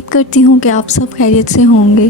امید کرتی ہوں کہ آپ سب خیریت سے ہوں گے۔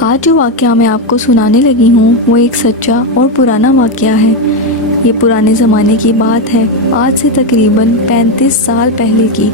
آج جو واقعہ میں آپ کو سنانے لگی ہوں وہ ایک سچا اور پرانا واقعہ ہے۔ یہ پرانے زمانے کی بات ہے، آج سے تقریباً 35 سال پہلے کی،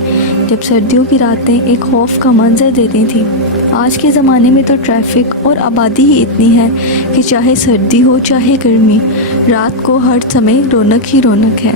جب سردیوں کی راتیں ایک خوف کا منظر دیتی تھیں۔ آج کے زمانے میں تو ٹریفک اور آبادی ہی اتنی ہے کہ چاہے سردی ہو چاہے گرمی، رات کو ہر سمے رونق ہی رونق ہے۔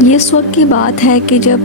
یہ اس وقت کی بات ہے کہ جب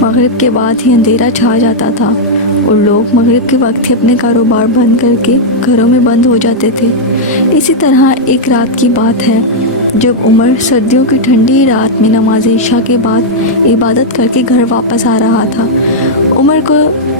مغرب کے بعد ہی اندھیرا چھا جاتا تھا اور لوگ مغرب کے وقت ہی اپنے کاروبار بند کر کے گھروں میں بند ہو جاتے تھے۔ اسی طرح ایک رات کی بات ہے جب عمر سردیوں کی ٹھنڈی رات میں نماز عشاء کے بعد عبادت کر کے گھر واپس آ رہا تھا۔ عمر کو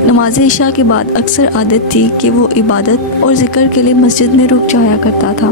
نماز عشاء کے بعد اکثر عادت تھی کہ وہ عبادت اور ذکر کے لیے مسجد میں رک جایا کرتا تھا۔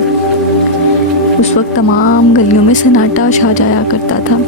اس وقت تمام گلیوں میں سناٹا چھا جایا کرتا تھا۔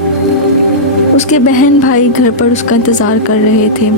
اس کے بہن بھائی گھر پر اس کا انتظار کر رہے تھے۔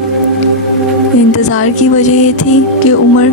انتظار کی وجہ یہ تھی کہ عمر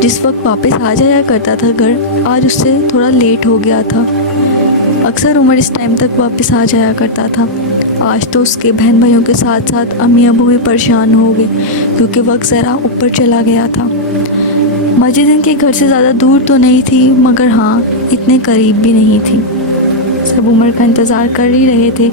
جس وقت واپس آ جایا کرتا تھا گھر، آج اس سے تھوڑا لیٹ ہو گیا تھا۔ اکثر عمر اس ٹائم تک واپس آ جایا کرتا تھا۔ آج تو اس کے بہن بھائیوں کے ساتھ ساتھ امی ابو بھی پریشان ہو گئے کیونکہ وقت ذرا اوپر چلا گیا تھا۔ مسجد ان کے گھر سے زیادہ دور تو نہیں تھی، مگر ہاں اتنے قریب بھی نہیں تھی۔ سب عمر کا انتظار کر ہی رہے تھے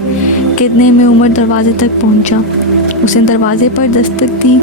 کہ اتنے میں عمر دروازے تک پہنچا۔ اس نے دروازے پر دستک دی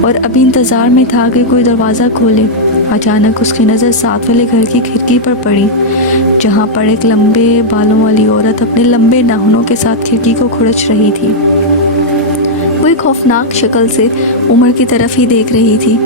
اور ابھی انتظار میں تھا کہ کوئی دروازہ کھولے۔ اچانک اس کی نظر ساتھ والے گھر کی کھڑکی پر پڑی، جہاں پر ایک لمبے بالوں والی عورت اپنے لمبے ناخنوں کے ساتھ کھڑکی کو کھرچ رہی تھی۔ وہ ایک خوفناک شکل سے عمر کی طرف ہی دیکھ رہی تھی۔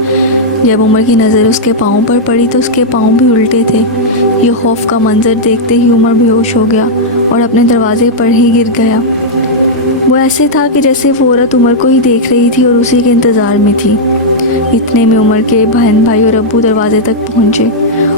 جب عمر کی نظر اس کے پاؤں پر پڑی تو اس کے پاؤں بھی الٹے تھے۔ یہ خوف کا منظر دیکھتے ہی عمر بے ہوش ہو گیا اور اپنے دروازے پر ہی گر گیا۔ وہ ایسے تھا کہ جیسے وہ عورت عمر کو ہی دیکھ رہی تھی اور اسی کے انتظار میں تھی۔ اتنے میں عمر کے بہن بھائی اور ابو دروازے تک پہنچے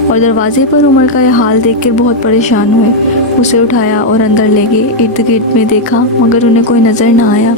اور دروازے پر عمر کا یہ حال دیکھ کر بہت پریشان ہوئے۔ اسے اٹھایا اور اندر لے گئے۔ ارد گرد میں دیکھا مگر انہیں کوئی نظر نہ آیا۔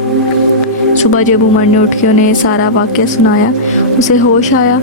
صبح جب عمر نے اٹھ کے انہیں سارا واقعہ سنایا، اسے ہوش آیا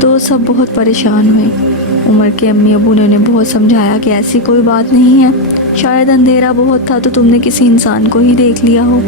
تو سب بہت پریشان ہوئے۔ عمر کے امی ابو نے انہیں بہت سمجھایا کہ ایسی کوئی بات نہیں ہے، شاید اندھیرا بہت تھا تو تم نے کسی انسان کو ہی دیکھ لیا ہو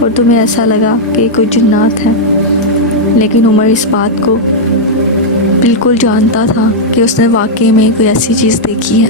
اور تمہیں ایسا لگا کہ کوئی جنات ہے۔ لیکن عمر اس بات کو بالکل جانتا تھا کہ اس نے واقعے میں کوئی ایسی چیز دیکھی ہے۔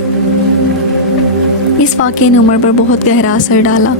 اس واقعے نے عمر پر بہت گہرا اثر ڈالا۔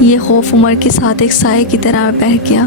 یہ خوف عمر کے ساتھ ایک سائے کی طرح بہہ گیا۔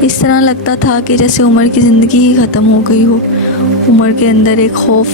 اس طرح لگتا تھا کہ جیسے عمر کی زندگی ہی ختم ہو گئی ہو۔ عمر کے اندر ایک خوف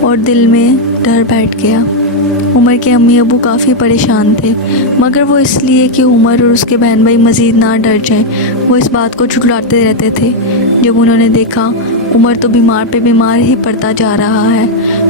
اور دل میں ڈر بیٹھ گیا۔ عمر کے امی ابو کافی پریشان تھے، مگر وہ اس لیے کہ عمر اور اس کے بہن بھائی مزید نہ ڈر جائیں، وہ اس بات کو جھٹلاتے رہتے تھے۔ جب انہوں نے دیکھا عمر تو بیمار پہ بیمار ہی پڑتا جا رہا ہے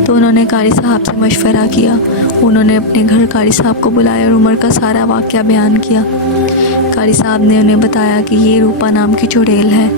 تو انہوں نے قاری صاحب سے مشورہ کیا۔ انہوں نے اپنے گھر قاری صاحب کو بلایا اور عمر کا سارا واقعہ بیان کیا۔ قاری صاحب نے انہیں بتایا کہ یہ روپا نام کی چڑیل ہے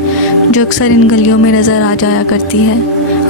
جو اکثر ان گلیوں میں نظر آ جایا کرتی ہے۔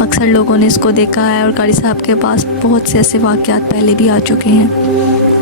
اکثر لوگوں نے اس کو دیکھا ہے اور قاری صاحب کے پاس بہت سے ایسے واقعات پہلے بھی آ چکے ہیں۔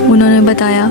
انہوں نے بتایا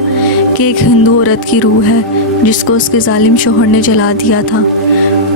کہ ایک ہندو عورت کی روح ہے جس کو اس کے ظالم شوہر نے جلا دیا تھا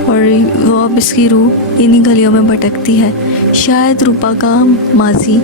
اور وہ اب اس کی روح انہی گلیوں میں بھٹکتی ہے۔ شاید روپا کا ماضی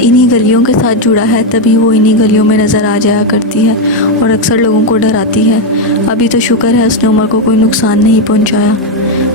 انہی گلیوں کے ساتھ جڑا ہے، تبھی وہ انہی گلیوں میں نظر آ جایا کرتی ہے اور اکثر لوگوں کو ڈراتی ہے۔ ابھی تو شکر ہے اس نے عمر کو کوئی نقصان نہیں پہنچایا۔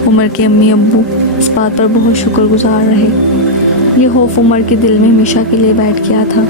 عمر کے امی ابو اس بات پر بہت شکر گزار رہے۔ یہ خوف عمر کے دل میں ہمیشہ کے لیے بیٹھ گیا تھا۔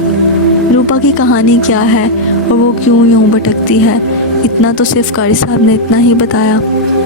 روپا کی کہانی کیا ہے اور وہ کیوں یوں بھٹکتی ہے، اتنا تو صرف قاری صاحب نے اتنا ہی بتایا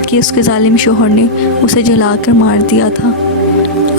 کہ اس کے ظالم شوہر نے اسے جلا کر مار دیا تھا۔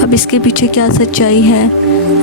اب اس کے پیچھے کیا سچائی ہے،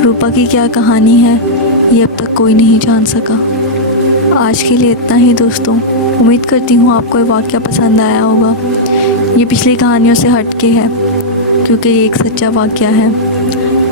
روپا کی کیا کہانی ہے، یہ اب تک کوئی نہیں جان سکا۔ آج کے لیے اتنا ہی دوستوں۔ امید کرتی ہوں آپ کو یہ واقعہ پسند آیا ہوگا۔ یہ پچھلی کہانیوں سے ہٹ کے ہے کیونکہ یہ ایک سچا واقعہ ہے۔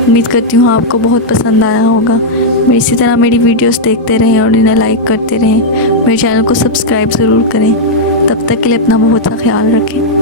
امید کرتی ہوں آپ کو بہت پسند آیا ہوگا۔ اسی طرح میری ویڈیوز دیکھتے رہیں اور انہیں لائک کرتے رہیں۔ میرے چینل کو سبسکرائب ضرور کریں۔ تب تک کے لیے اپنا بہت سا خیال رکھیں۔